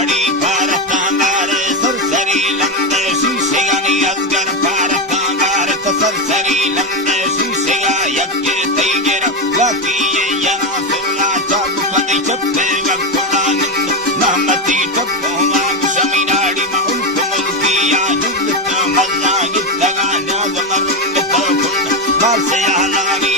मीनाड़ी भारतांगार सरसरी लंबे शीशेगानी अजगर भारतांगार सरसरी लंबे शीशेगा यक्के तैगिर लाकिये yana सुला चाकु पने चप्पे वक्कुना निंद नामती टप्पोमा गुशमीनाड़ी माउल्क मुल्किया जुद्दत मल्ला गित्तगा न्याज मरुंग तोकुंड बासे आनानी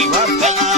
वर्तगा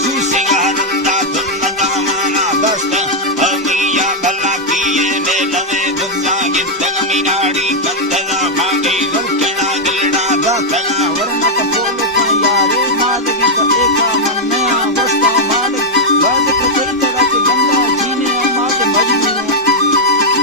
शीशेगा नंदा तुन्नदा माना बस्ता अमिया बल्ला किये मेलवे दुल्ला गित्तगा मीनाड़ी कंददा भांगे वर्केना गिलड़ा दातगा वर्णक पोलो यारे मादगी तो एका मन में वस्ता मालिक वाद को कई तरह के बंदा जीने माद मजबूर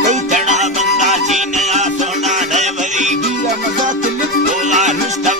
कई तड़ा बंदा जीने सोना देवरी गिरा मजाक लिप बोला निष्ठा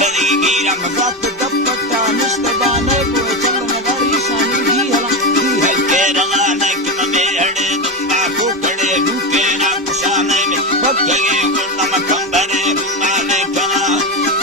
हरी गिरा मजाक दपट्टा निष्ठा ने को चलन गाड़ी शानी ही हला के रंगाने कि में अड़े दुंबा कोकड़े रुके ना कुशाने में पक्के गुणम कंबरे रुमाने कना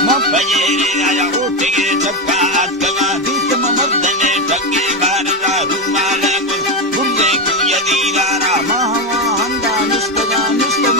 मपजेरे आया उठगे चक्का अटका दीत ममदने टके बारला रुमाले गुल्ले को यदीदारा महवा हंदा निष्ठा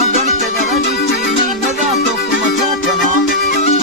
मगन के रड़ी चीनी नदा तो कुमचोकना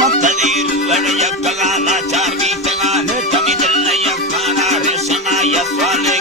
मक्तदीरु अड़य कगाला चारगी तगा ने तमिदल यखाना रेशना यस्वाले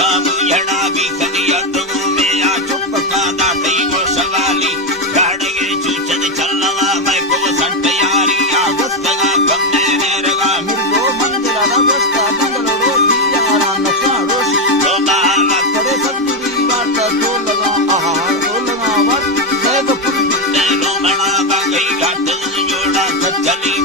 काबू यड़ा भी कनिया दुगु में आ चुप कादा कई वो सवाली गाड़गे चूचन चलवा मैं को संतयारी आ वस्तगा कन्ने नेरगा मिर्गो मंदिरा वस्ता बंगलो दियारा नफारो तो बाला करे सत्तुरी वाट तो लगा वर सेव पुण्य नो बना गई घाट जोड़ा चली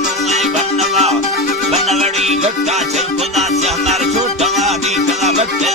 मुए बनवड़ी घट्टा चल खुदा से हमार छोटा दी तला बच्चे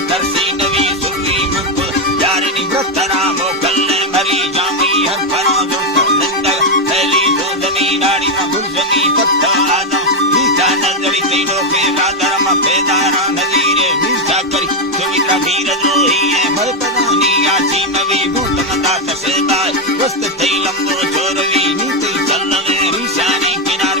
तरसी नवी सुनी मुकुल यारनी वृत्तना मोकलने मरी जामी हर फना दुख निंदा थैली दो जमीनाड़ी में गुरजनी तत्ता आना मीठा नजरी तीनों के राधरम पेदारा नजीरे मीठा करी सुमित्रा धीरज रोही है भर पदानी आची मवी भूत मंदा तसेदाय वस्त थई लंबो चोरवी नीति चलने रीशानी किनार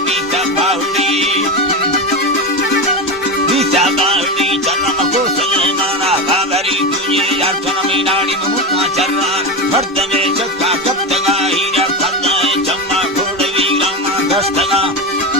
मीठा बाहुड़ी चरम को सजना भावरी तुझे यार मीनाड़ी में मुका चर्रान मर्द में चक्का कप्तगा हीरा खन्ना चम्मा घोड़वी गामा दस्तगा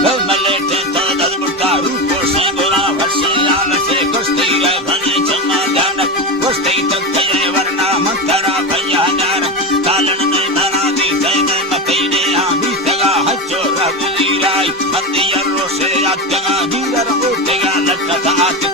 गल मलेटे तदल मुक्ता रूपो से बोला वर्षे आल से कुश्ती गए भने चम्मा जानक कुश्ती तक गए वरना मंतरा भैया नार कालन में मना दी सैने मकईने आमी तगा हच्चो रघुली राय मंदियरो से अत्तगा नीर उठेगा लटका आते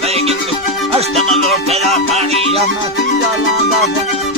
सैगिंदु अष्टमलो पेला पानी यमा तीजा लांदा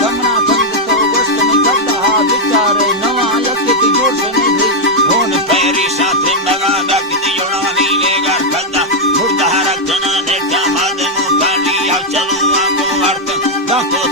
कमना खंड तो गोश्त में खड्डा बिचारे नवा यक्के जोर से नहीं थी होन पैरी साथे मगा दक योड़ा नीले घर खड्डा मुर्दा रखना नेटा मादे मुकाली आ चलो आको अर्थ ताको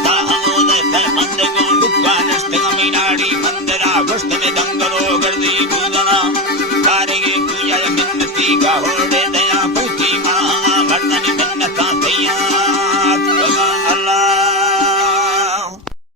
अष्टमी दंगलो